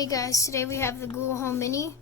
Hey guys, today we have the Google Home Mini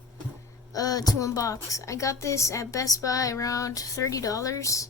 to unbox. I got this at Best Buy around $30.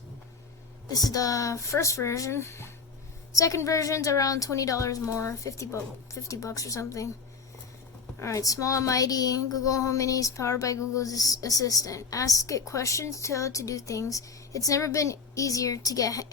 This is the first version. Second version's around $20 more, 50 bucks or something. Alright, small and mighty. Google Home Mini is powered by Google's Assistant. Ask it questions, tell it to do things. It's never been easier to get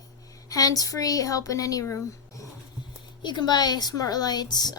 hands-free help in any room. You can buy smart lights,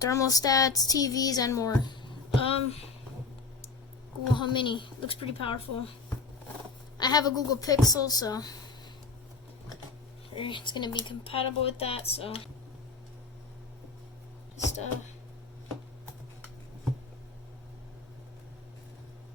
thermostats, TVs, and more. Google Home Mini looks pretty powerful. I have a Google Pixel, so it's gonna be compatible with that. So just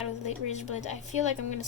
with late razor blades. I feel like I'm gonna.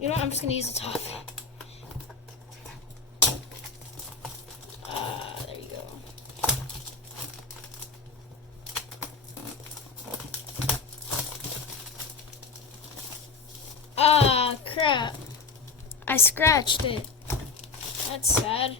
You know what? I'm just gonna use the top. There you go. Ah, crap. I scratched it. That's sad.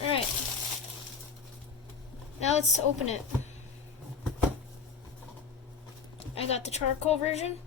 Alright. Now let's open it. I got the charcoal version.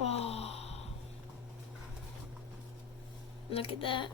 Oh, look at that.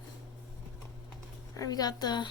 Alright, we got the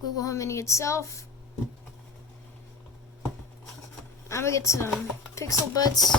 Google Home Mini itself. I'm gonna get some Pixel Buds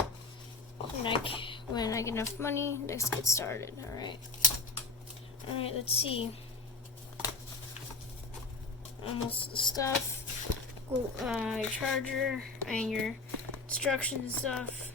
when I get enough money. Let's get started. Alright, let's see. Almost the stuff. Your charger and your instructions and stuff.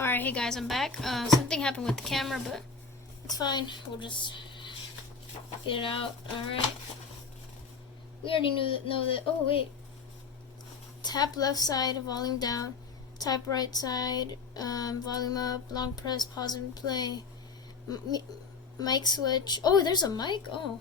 Alright, hey guys, I'm back. Something happened with the camera, but it's fine. We'll just get it out. Alright. We already know that. Oh, wait. Tap left side, volume down. Tap right side, volume up. Long press, pause and play. Mic switch. Oh, there's a mic? Oh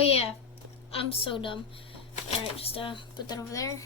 yeah. I'm so dumb. Alright, just put that over there.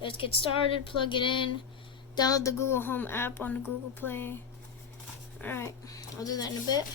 Let's get started. Plug it in. Download the Google Home app on the Google Play. Alright, I'll do that in a bit.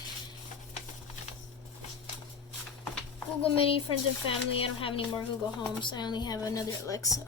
Google Mini, friends and family. I don't have any more Google Homes. I only have another Alexa.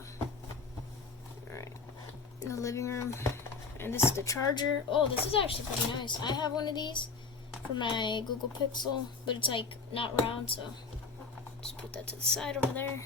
Alright, in the living room. And this is the charger. Oh, this is actually pretty nice. I have one of these for my Google Pixel, but it's like not round, so just put that to the side over there.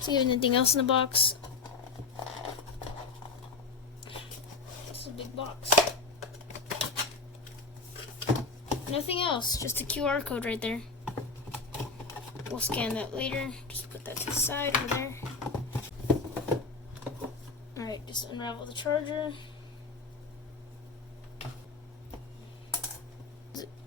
See if anything else in the box. A big box. Nothing else, just a QR code right there. We'll scan that later. Just put that to the side over there. Alright, just unravel the charger.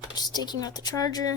Just taking out the charger.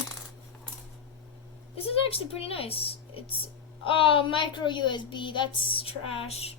This is actually pretty nice. It's micro USB. That's trash.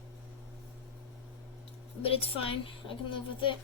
But it's fine. I can live with it.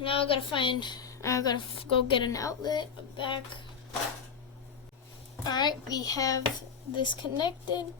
Now I gotta go get an outlet back. Alright, we have this connected.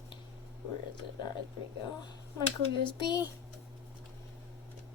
Where is it? Alright, there we go. Micro USB.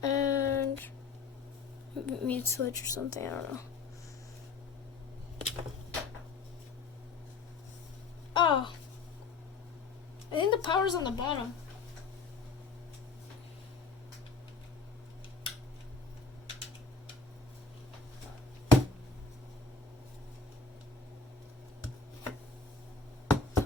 And mute switch or something, I don't know. Oh. I think the power's on the bottom.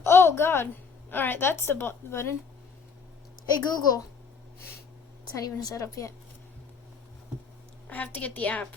Oh God! Alright, that's the button. Hey Google. It's not even set up yet. I have to get the app.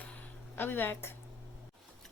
I'll be back.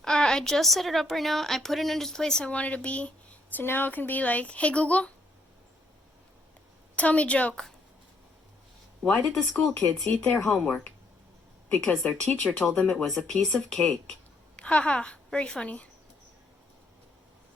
Alright, I just set it up right now. I put it in this place I want it to be. So now it can be like, hey Google, tell me a joke. Why did the school kids eat their homework? Because their teacher told them it was a piece of cake. Haha, very funny.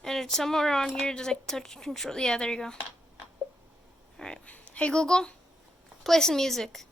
And it's somewhere around here, just like touch control. Yeah, there you go. Alright. Hey Google, play some music.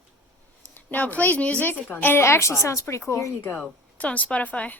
Now it plays music and it actually sounds pretty cool. Here you go. It's on Spotify.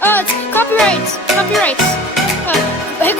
Oh, it's copyrights.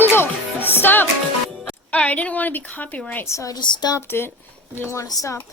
go. Stop. Alright, I didn't want to be copyright, so I just stopped it. I didn't want to stop.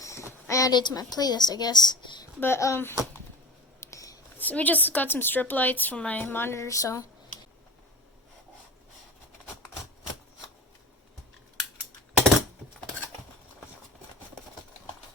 I added it to my playlist, I guess. But, so we just got some strip lights for my monitor, so.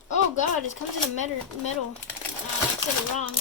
Oh god, it comes in a metal. I said it wrong.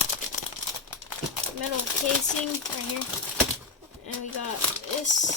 Metal casing right here. And we got this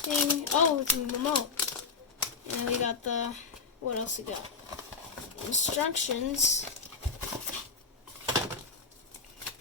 thing. Oh, it's a remote. And then we got the, what else we got? Instructions.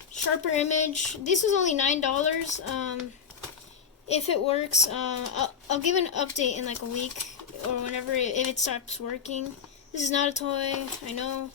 Sharper image. This was only $9. If it works, I'll give an update in like a week or whenever if it stops working. This is not a toy, I know.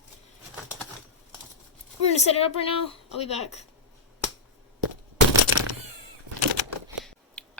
We're gonna set it up right now. I'll be back.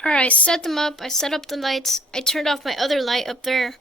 Alright, I set them up. I set up the lights. I turned off my other light up there.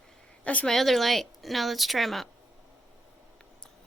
That's my other light. Now let's try them out.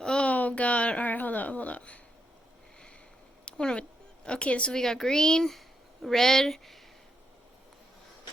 Oh god. Alright, hold up. Okay, so we got green, red,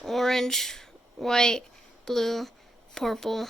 orange, white, blue, purple.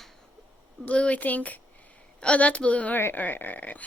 Blue, I think. Oh, that's blue. Alright.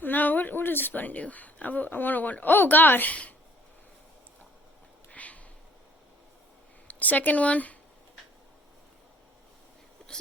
Now, what does this button do? I want. Oh god. Second one.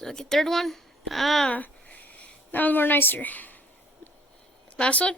Okay, third one. That one's more nicer. Last one.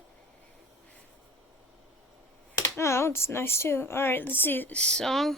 Oh, that one's nice too. Alright, let's see. Song.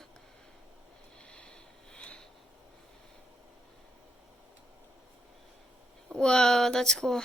Whoa, that's cool.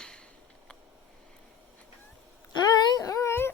Alright.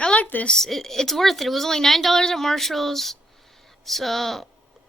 I like this. It's worth it. It was only $9 at Marshall's. So,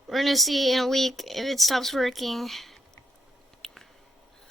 we're going to see in a week if it stops working.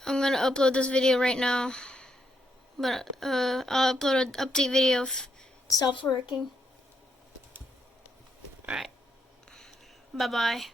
I'm going to upload this video right now. But, I'll upload an update video if it stops working. Alright. Bye-bye.